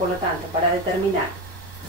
Por lo tanto, para determinar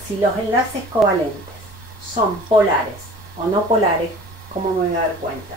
si los enlaces covalentes son polares o no polares, ¿cómo me voy a dar cuenta?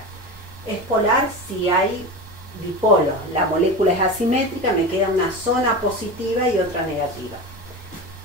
Es polar si hay dipolos, la molécula es asimétrica, me queda una zona positiva y otra negativa.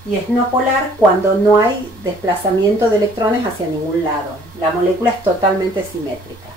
Y es no polar cuando no hay desplazamiento de electrones hacia ningún lado. La molécula es totalmente simétrica.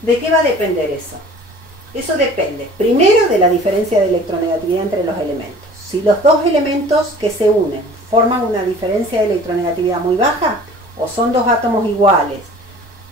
¿De qué va a depender eso? Eso depende, primero, de la diferencia de electronegatividad entre los elementos. Si los dos elementos que se unen forman una diferencia de electronegatividad muy baja, o son dos átomos iguales,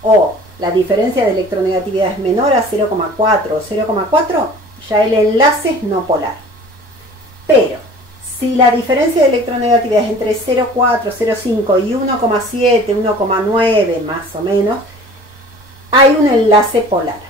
o la diferencia de electronegatividad es menor a 0,4 o 0,4, ya el enlace es no polar. Pero, si la diferencia de electronegatividad es entre 0,4, 0,5 y 1,7, 1,9 más o menos, hay un enlace polar.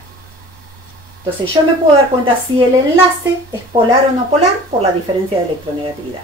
Entonces yo me puedo dar cuenta si el enlace es polar o no polar por la diferencia de electronegatividad.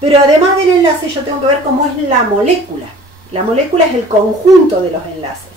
Pero además del enlace yo tengo que ver cómo es la molécula. La molécula es el conjunto de los enlaces.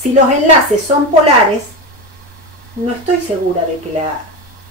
Si los enlaces son polares, no estoy segura de que la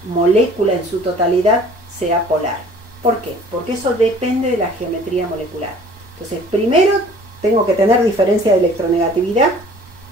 molécula en su totalidad sea polar. ¿Por qué? Porque eso depende de la geometría molecular. Entonces, primero tengo que tener diferencia de electronegatividad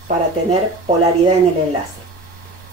para tener polaridad en el enlace.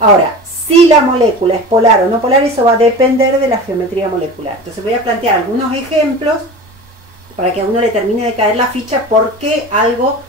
Ahora, si la molécula es polar o no polar, eso va a depender de la geometría molecular. Entonces voy a plantear algunos ejemplos para que a uno le termine de caer la ficha por qué algo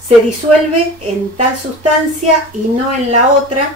se disuelve en tal sustancia y no en la otra,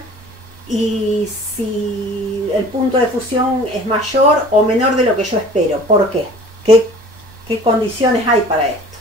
y si el punto de fusión es mayor o menor de lo que yo espero. ¿Por qué? ¿Qué condiciones hay para esto?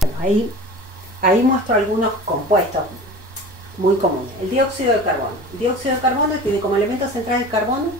Bueno, ahí muestro algunos compuestos muy comunes. El dióxido de carbono. El dióxido de carbono tiene como elemento central el carbono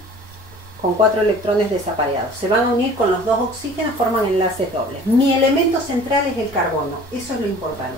con 4 electrones desapareados. Se van a unir con los 2 oxígenos, forman enlaces dobles. Mi elemento central es el carbono. Eso es lo importante.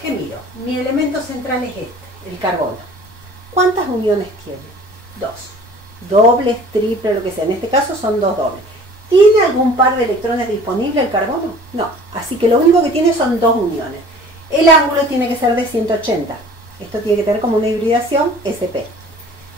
¿Qué miro? Mi elemento central es este, el carbono. ¿Cuántas uniones tiene? 2. Dobles, triples, lo que sea. En este caso son 2 dobles. ¿Tiene algún par de electrones disponible el carbono? No. Así que lo único que tiene son 2 uniones. El ángulo tiene que ser de 180. Esto tiene que tener como una hibridación SP.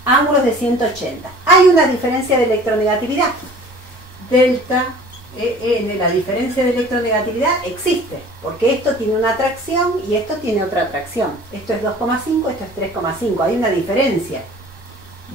Ángulos de 180. Hay una diferencia de electronegatividad. Delta EN, la diferencia de electronegatividad existe, porque esto tiene una atracción y esto tiene otra atracción. Esto es 2,5, esto es 3,5. Hay una diferencia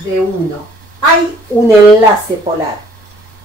de 1. Hay un enlace polar,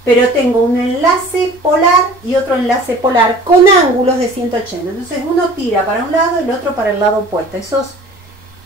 pero tengo un enlace polar y otro enlace polar con ángulos de 180. Entonces uno tira para un lado y el otro para el lado opuesto. Esos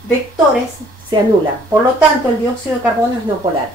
vectores se anulan. Por lo tanto, el dióxido de carbono es no polar.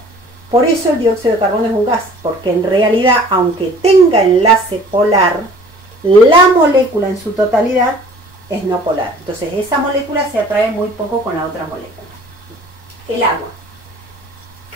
Por eso el dióxido de carbono es un gas, porque en realidad, aunque tenga enlace polar, la molécula en su totalidad es no polar. Entonces esa molécula se atrae muy poco con la otra molécula. El agua,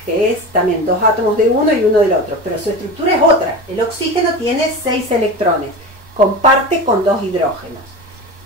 que es también 2 átomos de uno y uno del otro, pero su estructura es otra. El oxígeno tiene 6 electrones, comparte con 2 hidrógenos.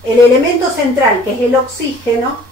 El elemento central, que es el oxígeno,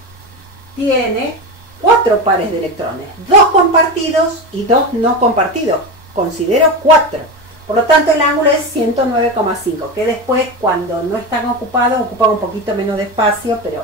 tiene 4 pares de electrones, 2 compartidos y 2 no compartidos. Considero 4. Por lo tanto, el ángulo es 109,5, que después, cuando no están ocupados, ocupan un poquito menos de espacio, pero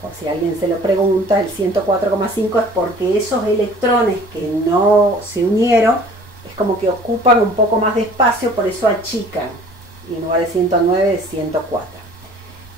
por si alguien se lo pregunta, el 104,5 es porque esos electrones que no se unieron, es como que ocupan un poco más de espacio, por eso achican, y en lugar de 109 es 104.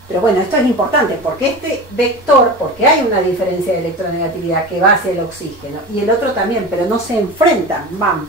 Pero bueno, esto es importante, porque este vector, porque hay una diferencia de electronegatividad que va hacia el oxígeno, y el otro también, pero no se enfrentan, van.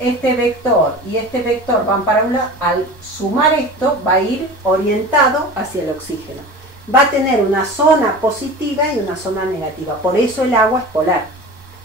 Este vector y este vector van para un lado, al sumar esto va a ir orientado hacia el oxígeno. Va a tener una zona positiva y una zona negativa, por eso el agua es polar.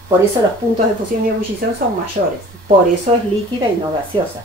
Por eso los puntos de fusión y ebullición son mayores, por eso es líquida y no gaseosa.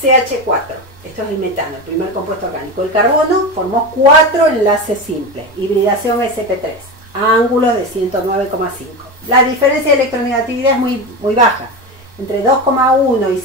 CH4, esto es el metano, el primer compuesto orgánico. El carbono formó 4 enlaces simples, hibridación sp3, ángulo de 109,5. La diferencia de electronegatividad es muy baja, entre 2,1 y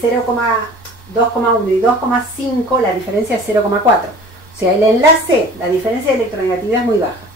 2,1 y 2,5 la diferencia es 0,4. O sea, el enlace, la diferencia de electronegatividad es muy baja.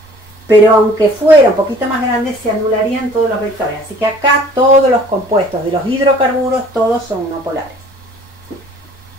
Pero aunque fuera un poquito más grande, se anularían todos los vectores. Así que acá todos los compuestos de los hidrocarburos, todos son no polares.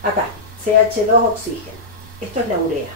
Acá, CH2 oxígeno. Esto es la urea.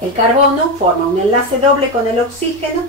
El carbono forma un enlace doble con el oxígeno,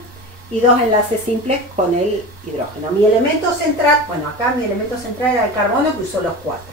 y 2 enlaces simples con el hidrógeno. Mi elemento central, bueno, acá mi elemento central era el carbono, que usó los 4.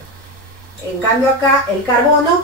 En cambio acá el carbono,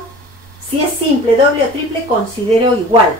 si es simple, doble o triple, considero igual.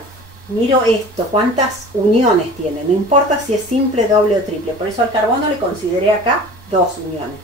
Miro esto, cuántas uniones tiene, no importa si es simple, doble o triple. Por eso al carbono le consideré acá 2 uniones.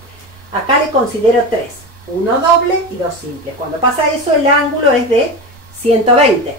Acá le considero 3, 1 doble y 2 simples. Cuando pasa eso, el ángulo es de 120.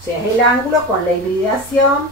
O sea, es el ángulo con la hibridación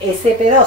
SP2.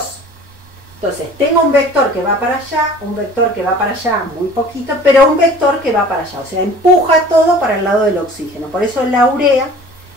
Entonces, tengo un vector que va para allá, un vector que va para allá muy poquito, pero un vector que va para allá. O sea, empuja todo para el lado del oxígeno. Por eso la urea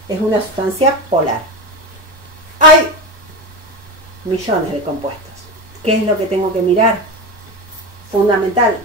es una sustancia polar. Hay millones de compuestos. ¿Qué es lo que tengo que mirar? Fundamental,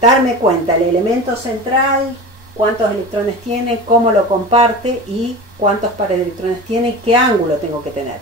darme cuenta el elemento central, cuántos electrones tiene, cómo lo comparte y cuántos pares de electrones tiene, qué ángulo tengo que tener.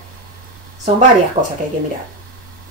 Son varias cosas que hay que mirar.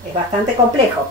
Es bastante complejo,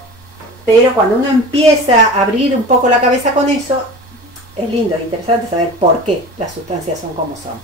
pero cuando uno empieza a abrir un poco la cabeza con eso, es lindo, es interesante saber por qué las sustancias son como son.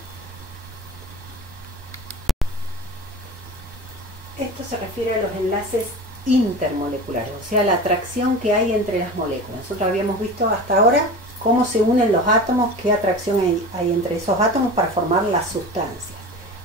Esto se refiere a los enlaces intermoleculares, o sea, la atracción que hay entre las moléculas. Nosotros habíamos visto hasta ahora cómo se unen los átomos, qué atracción hay entre esos átomos para formar las sustancias.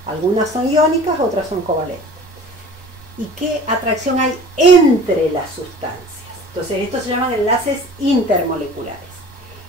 Algunas son iónicas, otras son covalentes. ¿Y qué atracción hay entre las sustancias? Entonces, estos se llaman enlaces intermoleculares.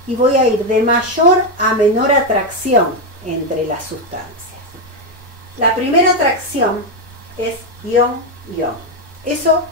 Y voy a ir de mayor a menor atracción entre las sustancias. La primera atracción es ion-ion. Eso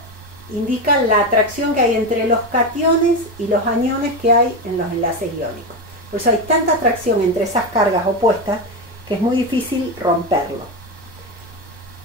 indica la atracción que hay entre los cationes y los aniones que hay en los enlaces iónicos. Por eso hay tanta atracción entre esas cargas opuestas que es muy difícil romperlo.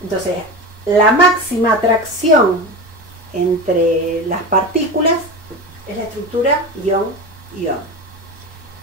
Entonces, la máxima atracción entre las partículas es la estructura ion-ion.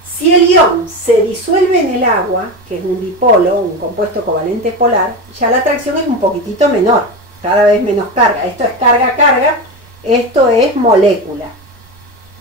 Si el ion se disuelve en el agua, que es un dipolo, un compuesto covalente polar, ya la atracción es un poquitito menor, cada vez menos carga. Esto es carga-carga, esto es molécula.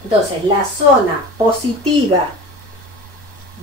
Entonces, la zona positiva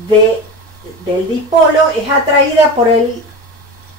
del dipolo es atraída por el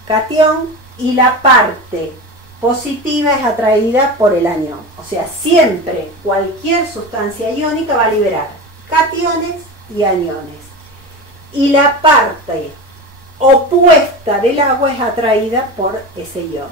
catión y la parte positiva es atraída por el anión. O sea, siempre cualquier sustancia iónica va a liberar cationes y aniones. Y la parte opuesta del agua es atraída por ese ion.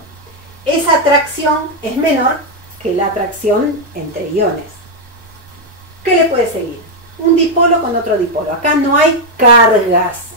Esa atracción es menor que la atracción entre iones. ¿Qué le puede seguir? Un dipolo con otro dipolo. Acá no hay cargas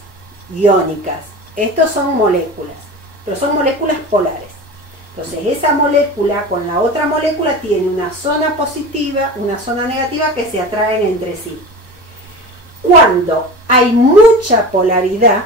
iónicas. Estos son moléculas, pero son moléculas polares. Entonces, esa molécula con la otra molécula tiene una zona positiva, una zona negativa que se atraen entre sí. Cuando hay mucha polaridad,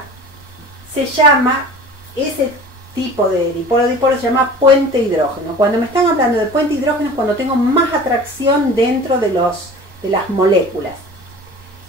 se llama, ese tipo de dipolo-dipolo se llama puente hidrógeno. Cuando me están hablando de puente hidrógeno es cuando tengo más atracción dentro de las moléculas.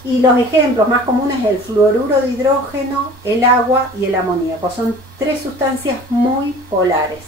Y los ejemplos más comunes es el fluoruro de hidrógeno, el agua y el amoníaco. Son 3 sustancias muy polares.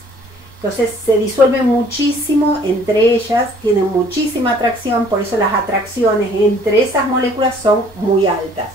Entonces se disuelven muchísimo entre ellas, tienen muchísima atracción, por eso las atracciones entre esas moléculas son muy altas.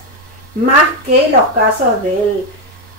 Más que los casos del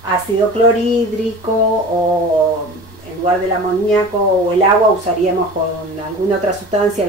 ácido clorhídrico o en lugar del amoníaco o el agua usaríamos con alguna otra sustancia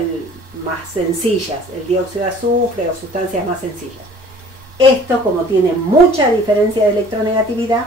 más sencillas, el dióxido de azufre o sustancias más sencillas. Esto, como tiene mucha diferencia de electronegatividad,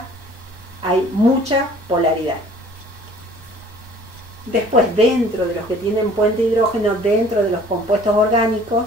hay mucha polaridad. Después, dentro de los que tienen puente hidrógeno, dentro de los compuestos orgánicos,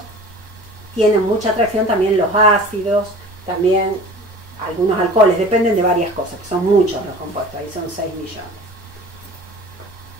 tienen mucha atracción también los ácidos, también algunos alcoholes, dependen de varias cosas, que son muchos los compuestos, ahí son 6 millones.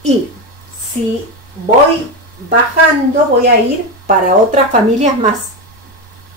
Y si voy bajando, voy a ir para otras familias más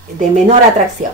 de menor atracción.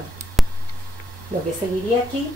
Lo que seguiría aquí,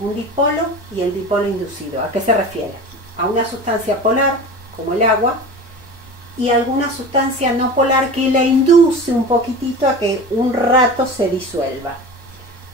un dipolo y el dipolo inducido. ¿A qué se refiere? A una sustancia polar, como el agua, y alguna sustancia no polar que la induce un poquitito a que un rato se disuelva.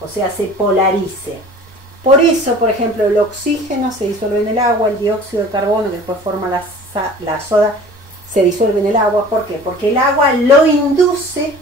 O sea, se polarice. Por eso, por ejemplo, el oxígeno se disuelve en el agua, el dióxido de carbono, que después forma la soda, se disuelve en el agua. ¿Por qué? Porque el agua lo induce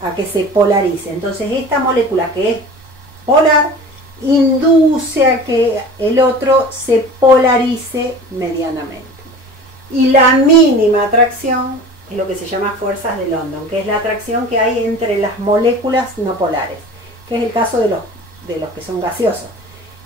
a que se polarice. Entonces, esta molécula que es polar induce a que el otro se polarice medianamente. Y la mínima atracción es lo que se llama fuerzas de London, que es la atracción que hay entre las moléculas no polares, que es el caso de los que son gaseosos.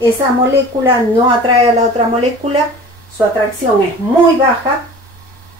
Esa molécula no atrae a la otra molécula, su atracción es muy baja,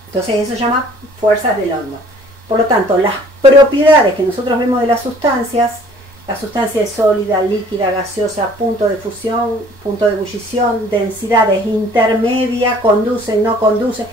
entonces eso se llama fuerzas de London. Por lo tanto, las propiedades que nosotros vemos de las sustancias, la sustancia es sólida, líquida, gaseosa, punto de fusión, punto de ebullición, densidades intermedia, conduce, no conduce.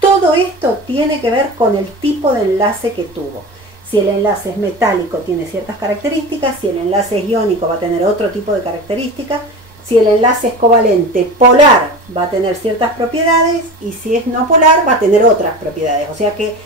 Todo esto tiene que ver con el tipo de enlace que tuvo. Si el enlace es metálico tiene ciertas características, si el enlace es iónico va a tener otro tipo de características, si el enlace es covalente polar va a tener ciertas propiedades y si es no polar va a tener otras propiedades. O sea que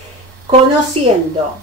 conociendo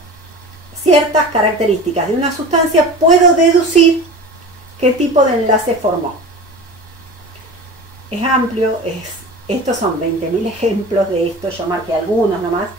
ciertas características de una sustancia puedo deducir qué tipo de enlace formó. Es amplio, estos son 20.000 ejemplos de esto, yo marqué algunos nomás,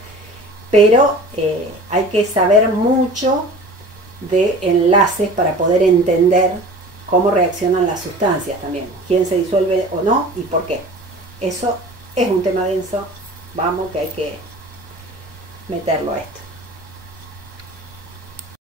pero hay que saber mucho de enlaces para poder entender cómo reaccionan las sustancias también, quién se disuelve o no y por qué. Eso es un tema denso, vamos que hay que meterlo a esto.